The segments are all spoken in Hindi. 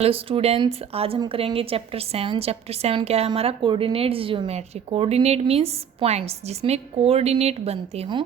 हेलो स्टूडेंट्स, आज हम करेंगे चैप्टर 7। चैप्टर 7 क्या है हमारा? Coordinate geometry. Coordinate means points जिसमें कोऑर्डिनेट बनते हों,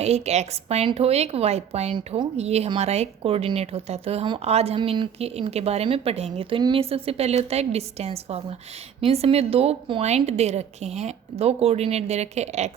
एक एक्स पॉइंट हो एक वाई पॉइंट हो, ये हमारा एक कोऑर्डिनेट होता है। तो हम इनके बारे में पढ़ेंगे। तो इनमें सबसे पहले होता है एक डिस्टेंस फार्मूला। मीन्स हमें दो पॉइंट दे रखे हैं, दो कोऑर्डिनेट दे रखे हैं,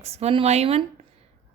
x1 y1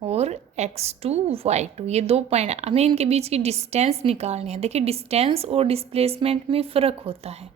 और x2 y2। ये दो पॉइंट, हमें इनके बीच की डिस्टेंस निकालनी है। देखिए, डिस्टेंस और डिस्प्लेसमेंट में फ़र्क होता है।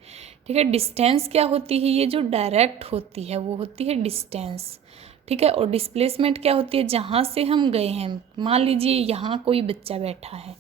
ठीक है, डिस्टेंस क्या होती है? ये जो डायरेक्ट होती है वो होती है डिस्टेंस। ठीक है, और डिस्प्लेसमेंट क्या होती है? जहाँ से हम गए हैं, मान लीजिए यहाँ कोई बच्चा बैठा है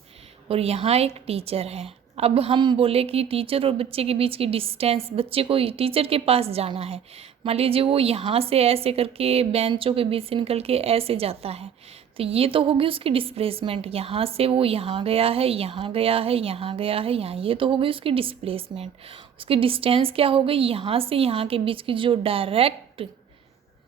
और यहाँ एक टीचर है। अब हम बोले कि टीचर और बच्चे के बीच की डिस्टेंस, बच्चे को टीचर के पास जाना है, मान लीजिए वो यहाँ से ऐसे करके बेंचों के बीच से निकल के ऐसे जाता है, तो ये तो होगी उसकी डिस्प्लेसमेंट। यहाँ से वो यहाँ गया है, यहाँ गया है, यहाँ गया है, यहाँ, ये तो होगी उसकी डिस्प्लेसमेंट। उसकी डिस्टेंस क्या हो गई? यहाँ से यहाँ के बीच की जो डायरेक्ट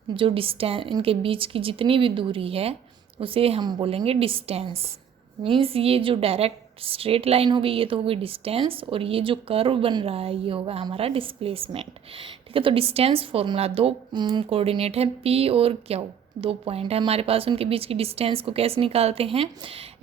जो डिस्टेंस, इनके बीच की जितनी भी दूरी है उसे हम बोलेंगे डिस्टेंस। मीन्स ये जो डायरेक्ट स्ट्रेट लाइन होगी ये तो होगी डिस्टेंस, और ये जो कर्व बन रहा है ये होगा हमारा डिस्प्लेसमेंट। ठीक है, तो डिस्टेंस फॉर्मूला, दो कोऑर्डिनेट है P और Q, दो पॉइंट है हमारे पास, उनके बीच की डिस्टेंस को कैसे निकालते हैं?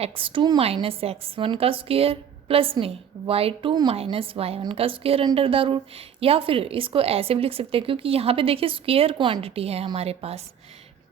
x2 माइनस x1 का स्क्वायर प्लस में y2 माइनस y1 का स्क्वायर अंडर द रूट। या फिर इसको ऐसे भी लिख सकते हैं, क्योंकि यहाँ पे देखिए स्क्वायर क्वांटिटी है हमारे पास।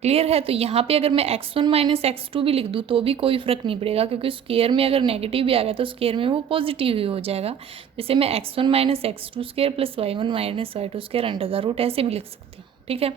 क्लियर है? तो यहाँ पे अगर मैं x1 माइनस x2 भी लिख दूँ तो भी कोई फ़र्क नहीं पड़ेगा, क्योंकि स्क्वायर में अगर नेगेटिव भी आ गया तो स्क्वायर में वो पॉजिटिव ही हो जाएगा। जैसे मैं x1 minus x2 square plus y1 minus y2 square under the root ऐसे भी लिख सकती हूँ। ठीक है,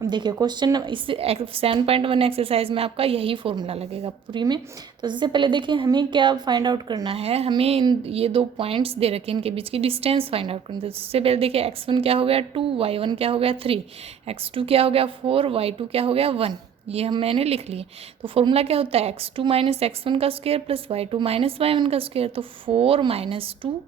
अब देखिए क्वेश्चन इस 7.1 एक्सरसाइज में आपका यही फॉर्मूला लगेगा पूरी में। तो सबसे पहले देखिए हमें क्या फाइंड आउट करना है, हमें ये दो पॉइंट्स दे रखे हैं, इनके बीच की डिस्टेंस फाइंड आउट करनी है। तो सबसे पहले देखिए x1 क्या हो गया 2, y1 क्या हो गया 3, x2 क्या हो गया 4, y2 क्या हो गया 1। ये मैंने लिख लिए। तो फॉर्मूला क्या होता है? x2 माइनस x1 का square plus y2 minus y1 का स्क्वायर। तो 4 माइनस 2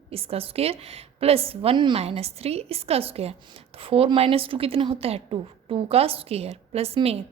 इसका स्क्वायर प्लस 1 माइनस 3 इसका स्क्वायर। तो 4 माइनस 2 कितना होता है? 2, 2 का स्क्वायर प्लस में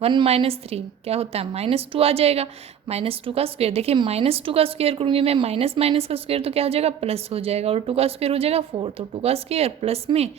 1 माइनस 3 क्या होता है? माइनस 2 आ जाएगा, माइनस 2 का स्क्वायर। देखिए माइनस 2 का स्क्वायर करूँगी मैं, माइनस माइनस का स्क्वायर तो क्या हो जाएगा? प्लस हो जाएगा, और 2 का स्क्वायर हो जाएगा 4, तो 2 का स्क्वायर प्लस में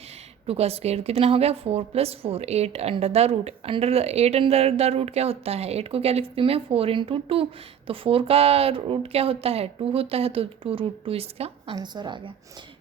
2 का स्क्वायर कितना हो गया? 4 plus 4 8 under the root. Eight under the root क्या होता है? 8 को क्या लिखती हूँ मैं? 4 इंटू 2। तो 4 का रूट क्या होता है? 2 होता है, तो 2√2 इसका आंसर आ गया।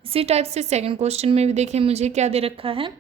इसी टाइप से सेकंड क्वेश्चन में भी देखिए मुझे क्या दे रखा है।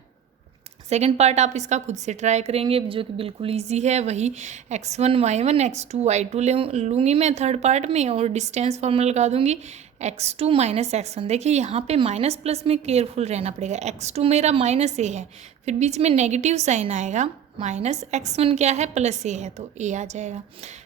सेकंड पार्ट आप इसका खुद से ट्राई करेंगे, जो कि बिल्कुल इजी है। वही x1 y1 x2 y2 लूँगी मैं थर्ड पार्ट में, और डिस्टेंस फार्मूला लगा दूँगी x2 माइनस x1। देखिए यहाँ पे माइनस प्लस में केयरफुल रहना पड़ेगा। x2 मेरा माइनस a है, फिर बीच में नेगेटिव साइन आएगा, माइनस x1 क्या है? प्लस a है, तो a आ जाएगा।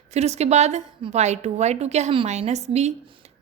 फिर उसके बाद y2 क्या है? माइनस b,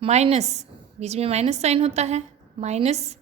माइनस बीच में माइनस साइन होता है, माइनस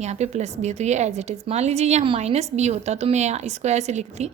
यहाँ पे प्लस बी है, तो ये एज इट इज़। मान लीजिए यहाँ माइनस बी होता तो मैं इसको ऐसे लिखती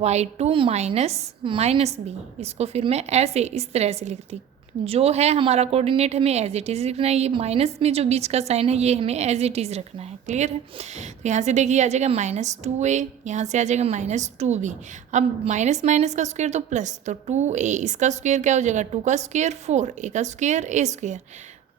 y2 माइनस माइनस बी, इसको फिर मैं ऐसे इस तरह से लिखती। जो है हमारा कोऑर्डिनेट हमें एज इट इज़ लिखना है, ये माइनस में जो बीच का साइन है ये हमें एज इट इज़ रखना है। क्लियर है? तो यहाँ से देखिए आ जाएगा -2a, यहाँ से आ जाएगा -2b। अब माइनस माइनस का स्क्वायर तो प्लस, तो 2a, इसका स्क्वायर क्या हो जाएगा? 2 का स्क्वायर 4, a का स्क्वायर a स्क्वायर,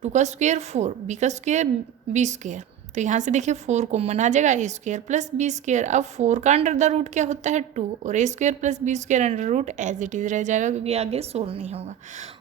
2 का स्क्वायर 4, b का स्क्वायर b स्क्वायर। तो यहाँ से देखिए 4 कॉमन आ जाएगा, a square plus b square. अब 4 का अंडर द रूट क्या होता है? 2, और a square plus b square under root as it is रह जाएगा, क्योंकि आगे सोल्व नहीं होगा।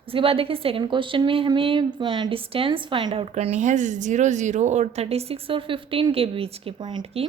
उसके बाद देखिए सेकंड क्वेश्चन में हमें डिस्टेंस फाइंड आउट करनी है 0 0 और 36 और 15 के बीच के पॉइंट की।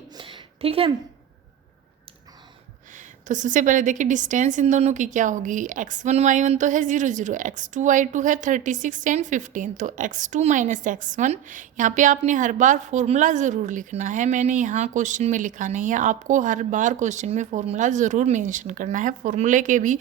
ठीक है, तो सबसे पहले देखिए डिस्टेंस इन दोनों की क्या होगी? x1 y1 तो है 0 0, x2 y2 है 36 एंड 15। तो x2 माइनस x1, यहाँ पे आपने हर बार फॉर्मूला ज़रूर लिखना है। मैंने यहाँ क्वेश्चन में लिखा नहीं है, आपको हर बार क्वेश्चन में फॉर्मूला ज़रूर मेंशन करना है। फॉर्मूले के भी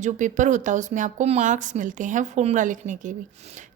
जो पेपर होता है उसमें आपको मार्क्स मिलते हैं फॉर्मूला लिखने के भी।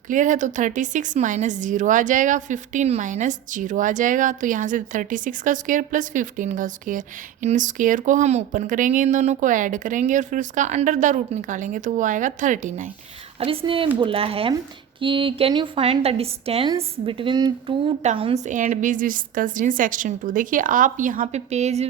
क्लियर है? तो 36 माइनस 0 आ जाएगा, 15 माइनस 0 आ जाएगा। तो यहाँ से 36 का स्क्वायर प्लस 15 का स्क्वायर, इन स्क्वायर को हम ओपन करेंगे, इन दोनों को ऐड करेंगे और फिर उसका अंडर द रूट निकालेंगे, तो वो आएगा 39। अब इसने बोला है कि can you find the distance between two towns and be discussed in section 2। देखिए आप यहाँ पे पेज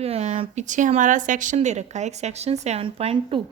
पीछे हमारा सेक्शन दे रखा है, एक सेक्शन 7.2।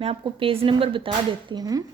मैं आपको पेज नंबर बता देती हूँ।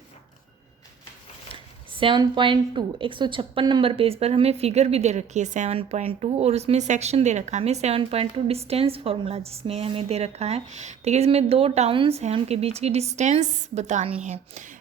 7.2 156 नंबर पेज पर हमें फिगर भी दे रखी है 7.2 और उसमें सेक्शन दे रखा है हमें 7.2 डिस्टेंस फॉर्मूला, जिसमें हमें दे रखा है। देखिए इसमें दो टाउन्स हैं, उनके बीच की डिस्टेंस बतानी है।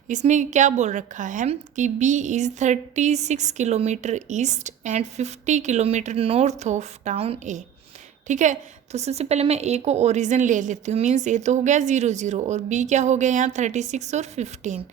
इसमें क्या बोल रखा है कि B is 36 kilometre east and 50 kilometre north of town A। ठीक है, तो सबसे पहले मैं A को ओरिजिन ले लेती हूँ, मीन्स A तो हो गया 0 0 और B क्या हो गया यहाँ 36 और 15।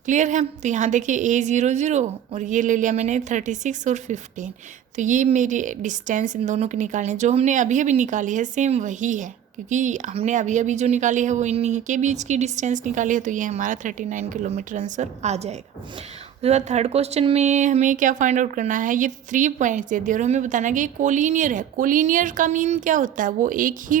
क्लियर है, तो यहाँ देखिए A 0 0 और ये ले लिया मैंने 36 और 15। तो ये मेरी डिस्टेंस इन दोनों की निकालनी है। जो हमने अभी अभी निकाली है सेम वही है, क्योंकि हमने अभी अभी जो निकाली है वो इन्हीं के बीच की डिस्टेंस निकाली है, तो ये हमारा 39 किलोमीटर आंसर आ जाएगा। उसके बाद थर्ड क्वेश्चन में हमें क्या फाइंड आउट करना है, ये 3 पॉइंट्स दे दिए और हमें बताना है कि ये कोलिनियर है। कोलिनियर का मीन क्या होता है, वो एक ही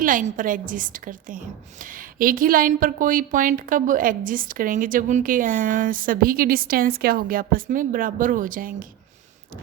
लाइन पर एग्जिस्ट करते हैं। एक ही लाइन पर कोई पॉइंट कब एग्जिस्ट करेंगे, जब उनके सभी की डिस्टेंस क्या होगी, आपस में बराबर हो जाएंगी।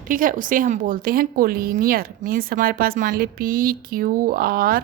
ठीक है, उसे हम बोलते हैं कोलिनियर। मीन्स हमारे पास मान ली PQR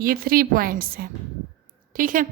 ये 3 पॉइंट्स हैं। ठीक है,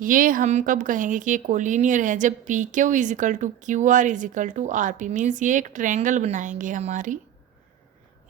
ये हम कब कहेंगे कि ये कोलिनियर है, जब PQ equal to QR equal to RP। Means ये एक ट्रायंगल बनाएंगे हमारी।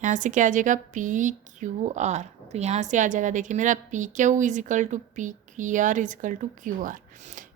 यहाँ से क्या आ जाएगा PQR, तो यहाँ से आ जाएगा देखिए मेरा PQ equal to PR equal to QR।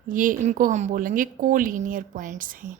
ये इनको हम बोलेंगे कोलिनियर पॉइंट्स हैं।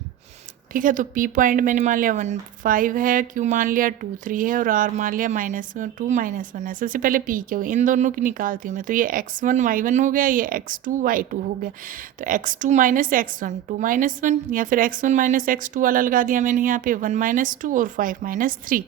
ठीक है, तो P पॉइंट मैंने मान लिया 1 5 है, Q मान लिया 2 3 है और R मान लिया -2 -1 है। सबसे पहले PQ इन दोनों की निकालती हूँ मैं, तो ये x1 y1 हो गया, ये x2 y2 हो गया। तो x2 माइनस x1 2 -1, या फिर x1 माइनस x2 वाला लगा दिया मैंने यहाँ पे 1 -2 और 5 -3,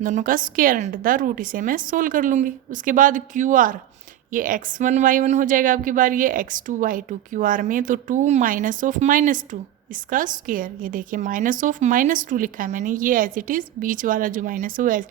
इन दोनों का स्क्वायर अंडर द रूट, इसे मैं सोल्व कर लूँगी। उसके बाद QR ये x1 y1 हो जाएगा आपकी बार, ये x2 y2 QR में, तो 2 माइनस ऑफ -2 इसका स्क्वायर। ये देखिए माइनस ऑफ -2 लिखा है मैंने, ये एज इट इज़ बीच वाला जो माइनस हो एज,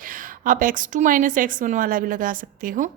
आप x2 माइनस x1 वाला भी लगा सकते हो।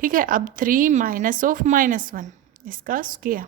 ठीक है, अब 3 माइनस ऑफ -1 इसका स्क्वायर।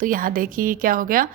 तो यहाँ देखिए क्या हो गया,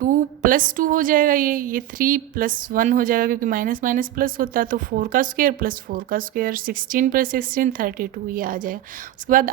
2 + 2 हो जाएगा, ये 3 + 1 हो जाएगा, क्योंकि माइनस माइनस प्लस होता है, तो 4 का स्क्वायर + 4 का स्क्वायर, 16 + 16 32 ये आ जाएगा। उसके बाद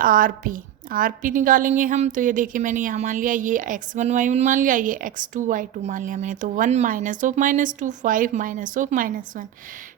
RP निकालेंगे हम, तो ये देखिए मैंने यहाँ मान लिया ये x1 y1 मान लिया, ये x2 y2 मान लिया मैंने, तो 1 माइनस ऑफ -2 5 माइनस ऑफ -1।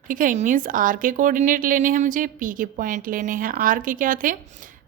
ठीक है, मीन्स R के कोऑर्डिनेट लेने हैं मुझे, P के पॉइंट लेने हैं। R के क्या थे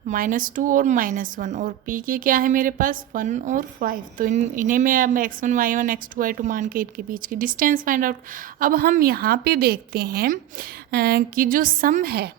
-2 और -1, और P के क्या है मेरे पास 1 और 5। तो इन्हें मैं अब x1 y1 x2 y2 मान के इनके बीच की डिस्टेंस फाइंड आउट। अब हम यहाँ पे देखते हैं कि जो सम है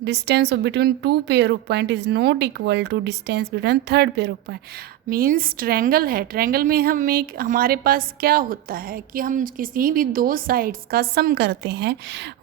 distance between 2 pair of point is not equal to distance between third pair of point. Means triangle है, ट्रायंगल में हमारे पास क्या होता है कि हम किसी भी 2 साइड्स का सम करते हैं,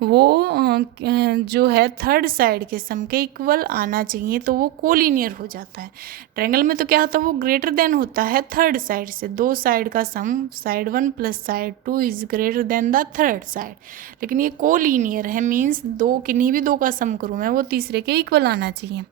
वो जो है थर्ड साइड के सम के इक्वल आना चाहिए, तो वो कोलिनियर हो जाता है। ट्रायंगल में तो क्या होता है, वो ग्रेटर देन होता है थर्ड साइड से, 2 साइड का sum side 1 + side 2 is greater than the third side. लेकिन ये कोलिनियर है, मीन्स किन्हीं भी 2 का सम करूँ मैं, वो तीसरे के इक्वल आना चाहिए।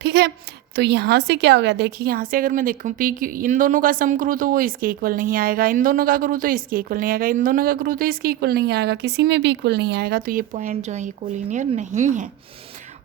ठीक है, तो यहाँ से क्या हो गया, देखिए यहाँ से अगर मैं देखूँ PQ इन दोनों का सम करूँ तो वो इसके इक्वल नहीं आएगा, इन दोनों का करूँ तो इसके इक्वल नहीं आएगा, इन दोनों का करूँ तो इसके इक्वल नहीं आएगा, किसी में भी इक्वल नहीं आएगा, तो ये पॉइंट जो है ये कोलिनियर नहीं है।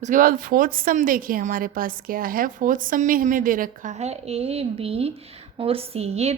उसके बाद फोर्थ सम देखिए हमारे पास क्या है। फोर्थ सम में हमें दे रखा है A B और C, ये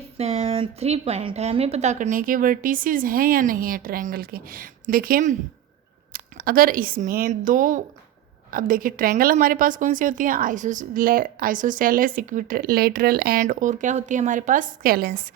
3 पॉइंट है, हमें पता करने के वर्टिसेस हैं या नहीं है ट्रायंगल के। देखिए अगर इसमें 2, अब देखिए ट्रायंगल हमारे पास कौन सी होती है, आइसोसेलेस, इक्विलेटरल एंड और क्या होती है हमारे पास स्केलेंस।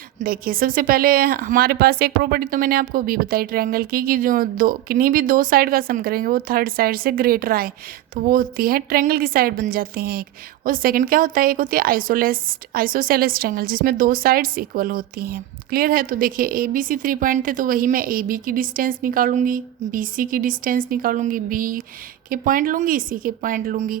देखिए सबसे पहले हमारे पास एक प्रॉपर्टी तो मैंने आपको भी बताई ट्रायंगल की, कि जो किन्हीं भी 2 साइड का सम करेंगे वो थर्ड साइड से ग्रेटर आए, तो वो होती है ट्रायंगल की साइड बन जाते हैं एक। और सेकंड क्या होता है, एक होती है आइसोसेलेस ट्रायंगल, जिसमें 2 साइड्स इक्वल होती हैं। क्लियर है, तो देखिए ABC 3 पॉइंट थे, तो वही मैं AB की डिस्टेंस निकालूंगी, BC की डिस्टेंस निकालूंगी, B के पॉइंट लूँगी, C के पॉइंट लूँगी,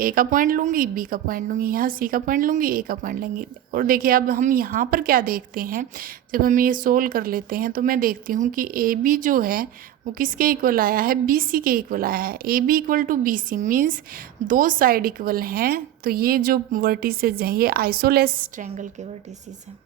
A का पॉइंट लूँगी, B का पॉइंट लूँगी, यहाँ C का पॉइंट लूँगी, A का पॉइंट लेंगे। और देखिए अब हम यहाँ पर क्या देखते हैं, जब हम ये सोल्व कर लेते हैं तो मैं देखती हूँ कि AB जो है वो किसके इक्वल आया है, BC के इक्वल आया है। AB = BC means 2 side equal हैं, तो ये जो वर्टिसेस हैं ये आइसोलेस ट्रायंगल के वर्टिसेस हैं,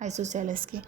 आइसोसेलेस के।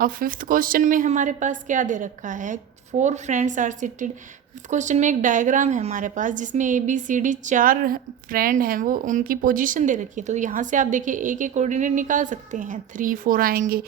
अब 5th क्वेश्चन में हमारे पास क्या दे रखा है, 4 friends are seated. Fifth question में एक डायग्राम है हमारे पास जिसमें ABCD 4 फ्रेंड हैं, वो उनकी पोजीशन दे रखी है। तो यहाँ से आप देखिए ए के कोऑर्डिनेट निकाल सकते हैं, 3 4 आएंगे,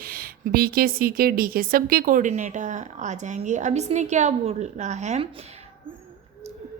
बी के, सी के, डी के, सबके कोऑर्डिनेट आ जाएंगे। अब इसने क्या बोला है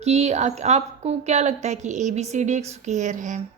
कि आपको क्या लगता है कि ABCD एक स्क्वायर है,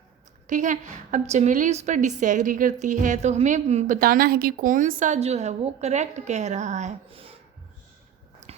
ठीक है। अब चमेली उस पर डिसएग्री करती है, तो हमें बताना है कि कौन सा जो है वो करेक्ट कह रहा है,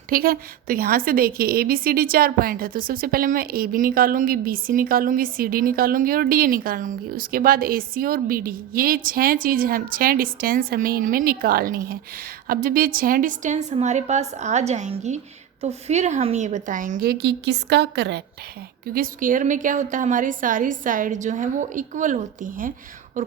ठीक है। तो यहाँ से देखिए ABCD 4 पॉइंट है, तो सबसे पहले मैं AB निकालूंगी, BC निकालूंगी, CD निकालूंगी और DA निकालूंगी। उसके बाद AC और BD, ये 6 डिस्टेंस हमें इनमें निकालनी है। अब जब ये 6 डिस्टेंस हमारे पास आ जाएंगी तो फिर हम ये बताएंगे कि किसका करेक्ट है, क्योंकि स्क्वायर में क्या होता है, हमारी सारी साइड जो हैं वो इक्वल होती हैं, और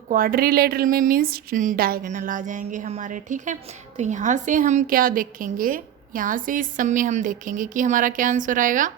क्वाड्रिलेटरल में मीन्स डायगोनल आ जाएंगे हमारे, ठीक है। तो यहाँ से हम क्या देखेंगे, यहाँ से इस सम में हम देखेंगे कि हमारा क्या आंसर आएगा।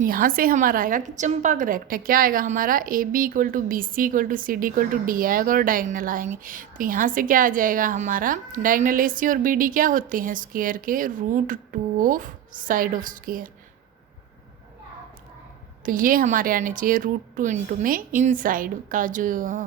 यहाँ से हमारा आएगा कि चंपा करेक्ट है। क्या आएगा हमारा, AB equal to BC equal to CD equal to D आएगा और डायगोनल आएंगे। तो यहाँ से क्या आ जाएगा हमारा, डायगोनल AC और BD क्या होते हैं स्क्वायर के, √2 ऑफ साइड ऑफ स्क्वायर। तो ये हमारे आने चाहिए √2 इंटू में इन साइड का जो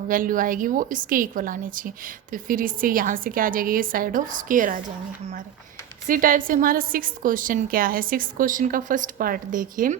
वैल्यू आएगी वो इसके इक्वल आने चाहिए। तो फिर इससे यहाँ से क्या आ जाएगी, ये साइड ऑफ स्क्वायर आ जाएंगे हमारे। इसी टाइप से हमारा 6th क्वेश्चन क्या है। 6th क्वेश्चन का फर्स्ट पार्ट देखिए,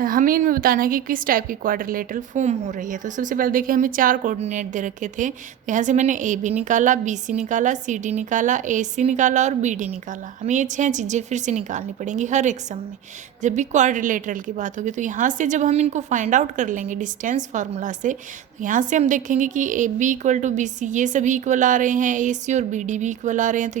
हमें इनमें बताना है कि किस टाइप की क्वाड्रिलेटरल फॉर्म हो रही है। तो सबसे पहले देखिए हमें 4 कोऑर्डिनेट दे रखे थे, तो यहाँ से मैंने AB निकाला, BC निकाला, CD निकाला, AC निकाला और BD निकाला। हमें ये 6 चीज़ें फिर से निकालनी पड़ेंगी हर एक सम में जब भी क्वाड्रिलेटरल की बात होगी। तो यहाँ से जब हम इनको फाइंड आउट कर लेंगे डिस्टेंस फार्मूला से, तो यहाँ से हम देखेंगे कि AB इक्वल टू BC ये सभी इक्वल आ रहे हैं, AC और BD भी इक्वल आ रहे हैं, तो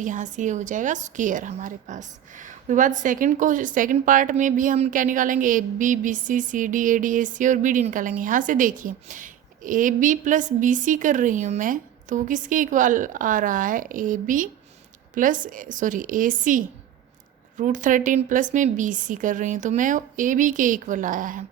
यहाँ से ये हो जाएगा स्क्वायर हमारे पास। उसके बाद सेकंड पार्ट में भी हम क्या निकालेंगे, AB BC CD AD AC और BD निकालेंगे। यहाँ से देखिए AB प्लस BC कर रही हूँ मैं, तो वो किसके इक्वल आ रहा है, AC √13 प्लस में BC कर रही हूँ, तो मैं AB के इक्वल आया है।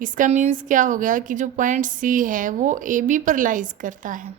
इसका मीन्स क्या हो गया कि जो पॉइंट C है वो AB पर लाइज करता है,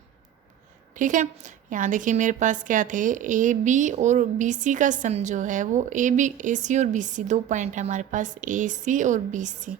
ठीक है। यहाँ देखिए मेरे पास क्या थे, AB और BC का सम जो है वो AC और BC 2 पॉइंट है हमारे पास, AC और BC,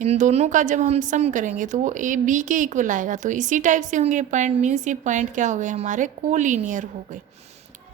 इन दोनों का जब हम सम करेंगे तो वो AB के इक्वल आएगा। तो इसी टाइप से होंगे पॉइंट, मीन्स ये पॉइंट क्या हो गए हमारे, कोलिनियर हो गए,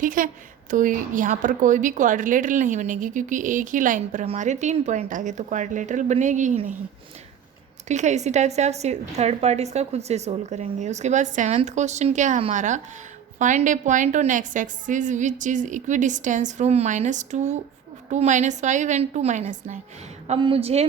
ठीक है। तो यहाँ पर कोई भी क्वाड्रिलेटरल नहीं बनेगी, क्योंकि एक ही लाइन पर हमारे 3 पॉइंट आ गए, तो क्वाड्रिलेटरल बनेगी ही नहीं, ठीक है। इसी टाइप से आप थर्ड पार्ट इसका खुद से सोल्व करेंगे। उसके बाद 7th क्वेश्चन क्या है हमारा, find A point on x axis which is equi distance from -2 to -5 and 2 -9। अब मुझे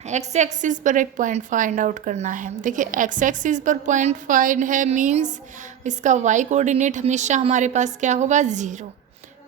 एक्स एक्सिस पर एक पॉइंट फाइंड आउट करना है। देखिए एक्स एक्सिस पर पॉइंट फाइंड है, मीन्स इसका वाई कोऑर्डिनेट हमेशा हमारे पास क्या होगा, 0,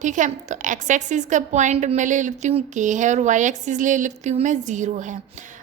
ठीक है। तो एक्स एक्सिस का पॉइंट मैं ले लेती हूँ K है, और वाई एक्सिस ले लेती हूँ मैं 0 है।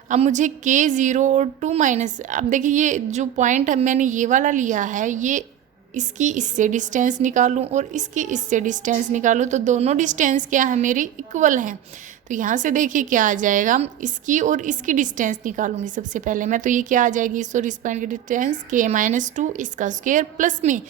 अब मुझे K 0 और 2 माइनस, अब देखिए ये जो पॉइंट मैंने ये वाला लिया है, ये इसकी इससे डिस्टेंस निकालूं और इसकी इससे डिस्टेंस निकालूं, तो दोनों डिस्टेंस क्या है मेरी, इक्वल हैं। तो यहाँ से देखिए क्या आ जाएगा, इसकी और इसकी डिस्टेंस निकालूंगी सबसे पहले मैं, तो ये क्या आ जाएगी, इस और इस पॉइंट की डिस्टेंस K -2 इसका स्क्वायर प्लस में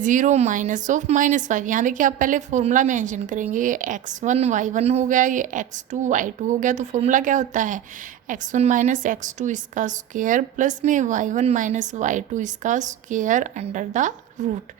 0 माइनस ऑफ -5। यहाँ देखिए आप पहले फॉर्मूला मेंशन करेंगे, ये x1 y1 हो गया, ये x2 y2 हो गया। तो फॉर्मूला क्या होता है, x1 माइनस x2 इसका स्क्वायर प्लस में y1 माइनस y2 इसका square under the root.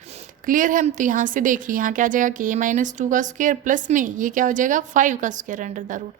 Clear है। तो यहाँ से देखिए यहाँ क्या आ जाएगा, K -2 का स्क्वायर प्लस में ये क्या हो जाएगा, 5 का स्क्वायर अंडर द रूट।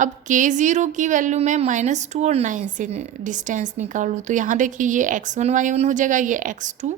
अब K0 की वैल्यू मैं -2 और 9 से डिस्टेंस निकालूँ, तो यहाँ देखिए ये x1 y1 हो जाएगा, ये x2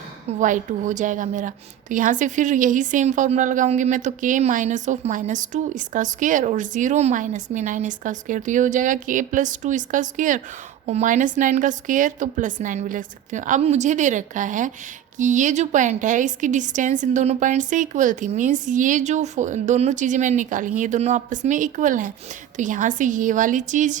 y2 हो जाएगा मेरा। तो यहाँ से फिर यही सेम फार्मूला लगाऊंगी मैं, तो K -2 इसका स्क्वायर और 0 माइनस में 9 इसका स्क्वायर, तो ये हो जाएगा K +2 इसका स्क्वायर और -9 का स्क्वायर, तो +9 भी लिख सकती हूँ। अब मुझे दे रखा है कि ये जो पॉइंट है इसकी डिस्टेंस इन दोनों पॉइंट से इक्वल थी, मीन्स ये जो दोनों चीज़ें मैंने निकाली हैं ये दोनों आपस में इक्वल हैं। तो यहाँ से ये वाली चीज़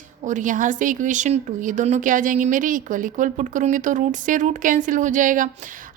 और यहाँ से इक्वेशन 2 ये दोनों क्या आ जाएंगे मेरे, इक्वल पुट करूँगी तो रूट से रूट कैंसिल हो जाएगा।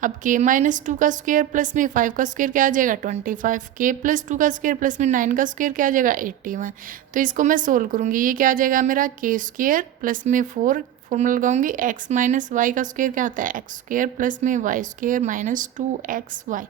अब K -2 का स्क्वायर प्लस में 5 का स्क्वायर क्या आ जाएगा, 25। K +2 का स्क्वायर प्लस में 9 का स्क्वायर क्या आ जाएगा, 81। तो इसको मैं सोल्व करूँगी, ये क्या आ जाएगा मेरा, K² प्लस में 4 फॉर्मूला लगाऊंगी, x - y का स्क्वायर क्या होता है, x² प्लस में y² -2xy,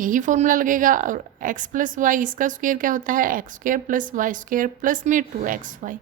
यही फॉर्मूला लगेगा। और x प्लस वाई इसका स्क्वायर क्या होता है, x square plus y square plus में 2xy।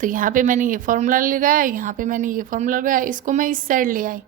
तो यहाँ पे मैंने ये फॉर्मूला लगाया, यहाँ पे मैंने ये फॉर्मूला लगाया, इसको मैं इस साइड ले आई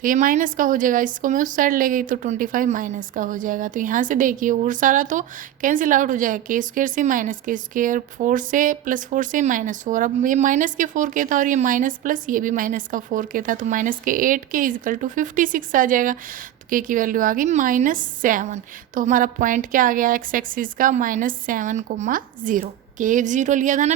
तो ये माइनस का हो जाएगा, इसको मैं उस साइड ले गई तो 25 माइनस का हो जाएगा। तो यहाँ से देखिए और सारा तो कैंसिल आउट हो जाएगा, के स्क्वायर से माइनस के स्क्वायर, 4 से प्लस 4 से -4। अब ये माइनस के 4 के था और ये माइनस प्लस ये भी माइनस का 4 के था, तो माइनस के 8 के इजिकल टू 56 आ जाएगा। तो के की वैल्यू आ गई -7। तो हमारा पॉइंट क्या आ गया एक्स एक्सिस का, -7,0। के 0 लिया था ना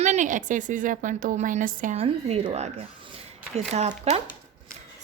मैंने एक्स एक्सिस का पॉइंट, तो -7 0 आ गया। ये था आपका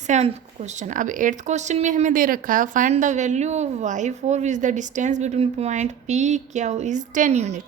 7th क्वेश्चन। अब 8th क्वेश्चन में हमें दे रखा है find the value of y for which the distance between point P Q is 10 unit.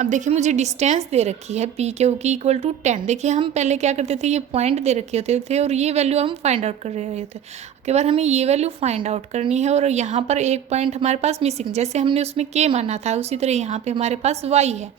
अब देखिए मुझे डिस्टेंस दे रखी है P Q की इक्वल टू 10। देखिए हम पहले क्या करते थे, ये पॉइंट दे रखे होते थे और ये वैल्यू हम फाइंड आउट कर रहे होते। के बाद हमें ये वैल्यू फाइंड आउट करनी है और यहाँ पर एक पॉइंट हमारे पास मिसिंग, जैसे हमने उसमें K माना था उसी तरह यहाँ पे हमारे पास y है।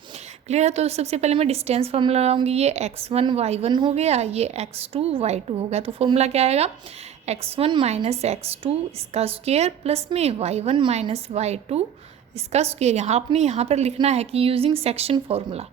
क्लियर है। तो सबसे पहले मैं डिस्टेंस फॉर्मूला लगाऊंगी, ये x1 y1 हो गया, ये x2 y2 हो गया। तो फॉर्मूला क्या आएगा, x1 माइनस x2 इसका स्क्वायर प्लस में y1 माइनस y2 इसका स्क्वायर। यहाँ पर लिखना है कि यूजिंग सेक्शन फॉर्मूला,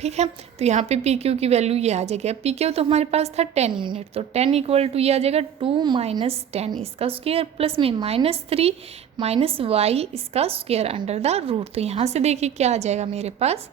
ठीक है। तो यहाँ पे पी क्यू की वैल्यू ये आ जाएगी। अब पी क्यू तो हमारे पास था 10 यूनिट, तो 10 इक्वल टू ये आ जाएगा 2 माइनस 10 इसका स्क्वायर प्लस में -3 माइनस वाई इसका स्क्वायर अंडर द रूट। तो यहाँ से देखिए क्या आ जाएगा मेरे पास,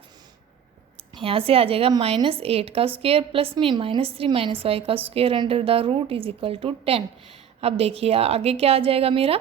यहाँ से आ जाएगा -8 का स्क्वायर प्लस में -3 माइनस वाई का square under the root is equal to 10। अब देखिए आगे क्या आ जाएगा मेरा,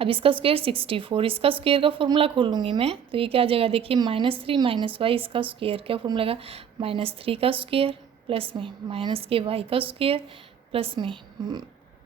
अब इसका स्क्वायर 64, इसका स्क्वायर का फॉर्मूला खोलूँगी मैं तो ये क्या आ जाएगा, देखिए -3 माइनस वाई इसका स्क्वायर क्या फॉर्मूला का, -3 का स्क्वायर प्लस में माइनस के वाई का स्क्वायर प्लस में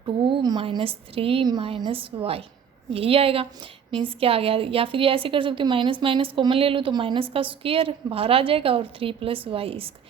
2 माइनस 3 माइनस वाई, यही आएगा। मीन्स क्या आ गया, या फिर ये ऐसे कर सकते हो माइनस माइनस कॉमन ले लो तो माइनस का स्क्वायर बाहर आ जाएगा और 3 प्लस वाई इसका,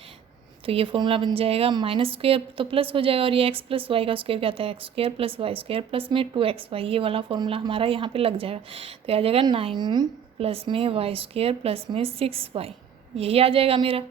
तो ये फॉर्मूला बन जाएगा माइनस स्क्वायर तो प्लस हो जाएगा और ये एक्स प्लस वाई का स्क्वायर क्या आता है, x square plus y square plus में 2xy, ये वाला फॉर्मूला हमारा यहाँ पे लग जाएगा। तो आ जाएगा 9 प्लस में वाई स्क्वायर प्लस में 6y, यही आ जाएगा मेरा,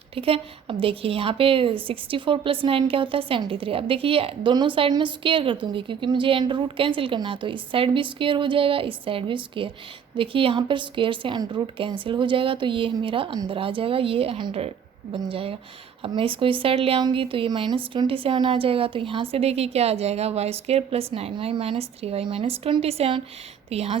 ठीक है। अब देखिए यहाँ पे 64 प्लस 9 क्या होता है 73। अब देखिए दोनों साइड में स्क्वायर कर दूँगी क्योंकि मुझे अंडर रूट कैंसिल करना है, तो इस साइड भी स्क्वायर हो जाएगा इस साइड भी स्क्वायर। देखिए यहाँ पर स्क्वायर से अंडर रूट कैंसिल हो जाएगा तो ये मेरा अंदर आ जाएगा, ये 100 बन जाएगा। अब मैं इसको इस साइड ले आऊँगी तो ये -27 आ जाएगा। तो यहाँ से देखिए क्या आ जाएगा, y square plus 9y minus 3y minus 27। तो यहाँ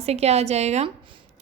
से क्या आ जाएगा,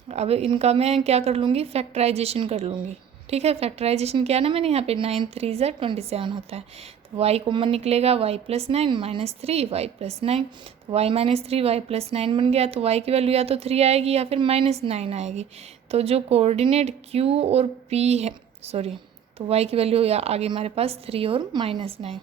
अब इनका मैं क्या कर लूँगी, फैक्टराइजेशन कर लूँगी, ठीक है। फैक्टराइजेशन किया ना मैंने, यहाँ पे 9 3 ज़ा 27 होता है, तो y कॉमन निकलेगा, y plus 9 minus 3 y plus 9, तो y माइनस 3 y प्लस 9 बन गया। तो y की वैल्यू या तो 3 आएगी या फिर -9 आएगी। तो जो कोऑर्डिनेट q और p है, सॉरी, तो y की वैल्यू आगे हमारे पास 3 और -9।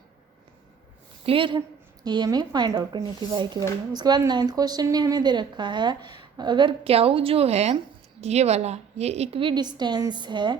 क्लियर है, ये हमें फाइंड आउट करनी थी y की वैल्यू। उसके बाद 9th क्वेश्चन में हमें दे रखा है अगर क्यू जो है ये वाला, ये इक्वी डिस्टेंस है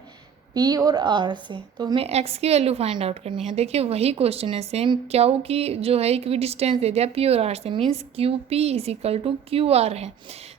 p और r से, तो हमें x की वैल्यू फाइंड आउट करनी है। देखिए वही क्वेश्चन है सेम, क्यू की जो है इक्वी डिस्टेंस दे दिया p और r से, means QP is equal to QR है।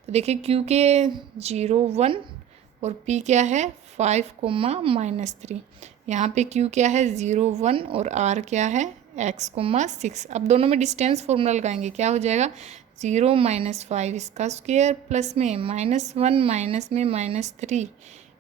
तो देखिए Q के 0 1 और P क्या है 5, -3। यहाँ पे Q क्या है 0 1 और R क्या है x, 6। अब दोनों में डिस्टेंस फॉर्मूला लगाएंगे, क्या हो जाएगा 0 माइनस 5 इसका स्क्वायर प्लस में -1 माइनस में -3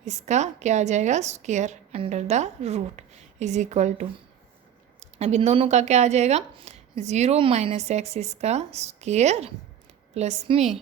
इसका क्या आ जाएगा square under the root is equal to, अब इन दोनों का क्या आ जाएगा 0 माइनस x इसका स्क्वायर प्लस में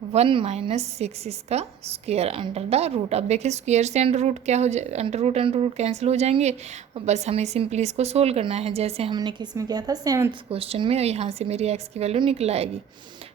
1 माइनस 6 इसका स्क्वायर अंडर द रूट। अब देखिए स्क्वायर से अंडर रूट क्या हो जाए, अंडर रूट कैंसिल हो जाएंगे और बस हमें सिंपली इसको सोल्व करना है जैसे हमने किस में किया था 7th क्वेश्चन में। और यहाँ से मेरी x की वैल्यू निकल आएगी,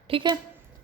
ठीक है,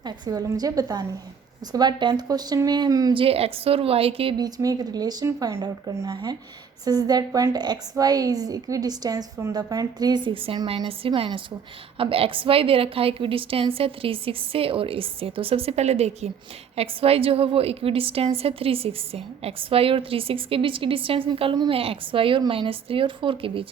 x की वैल्यू मुझे बतानी है। उसके बाद 10th क्वेश्चन में मुझे x और y के बीच में एक रिलेशन फाइंड आउट करना है such that point xy is equi distance from the point 3 6 and -3 -4। अब xy दे रखा है इक्वी डिस्टेंस है 3 6 से और इससे। तो सबसे पहले देखिए xy जो है वो इक्वी डिस्टेंस है 3 6 से, xy और 3 6 के बीच की डिस्टेंस निकालूंगी मैं xy और -3 और 4 के बीच।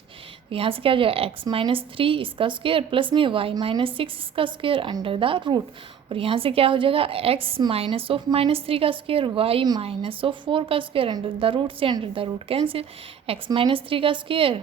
तो यहाँ से क्या हो जाएगा x -3 इसका स्क्वायर प्लस में y -6 इसका स्क्वायर अंडर द रूट, और यहाँ से क्या हो जाएगा x माइनस ऑफ -3 का स्क्वायर y माइनस ऑफ 4 का स्क्वायर अंडर द रूट से under the root cancel, x -3 का स्क्वायर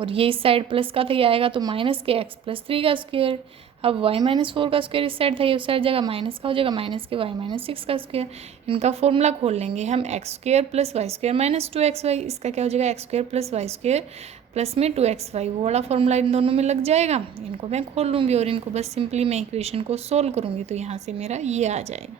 और ये इस साइड प्लस का था, ये आएगा तो माइनस के एक्स प्लस 3 का स्क्वायर। अब y माइनस 4 का स्क्वायर इस साइड था, ये उस साइड जगह माइनस का हो जाएगा, माइनस के y माइनस 6 का स्क्वायर। इनका फॉर्मूला खोल लेंगे हम, x square plus y square minus 2xy, इसका क्या हो जाएगा x square plus y square plus में 2xy, वो वाला फॉर्मूला इन दोनों में लग जाएगा। इनको मैं खोल लूँगी और इनको बस सिंपली मैं इक्वेशन को सोल्व करूँगी, तो यहाँ से मेरा ये आ जाएगा।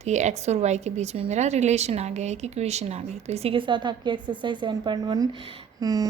तो ये x और y के बीच में मेरा रिलेशन आ गया, एक इक्वेशन आ गई। तो इसी के साथ आपकी एक्सरसाइज 7.1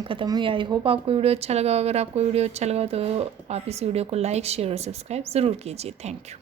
ख़त्म हुई। आई होप आपको वीडियो अच्छा लगा। अगर आपको वीडियो अच्छा लगा तो आप इस वीडियो को लाइक शेयर और सब्सक्राइब ज़रूर कीजिए। Thank you.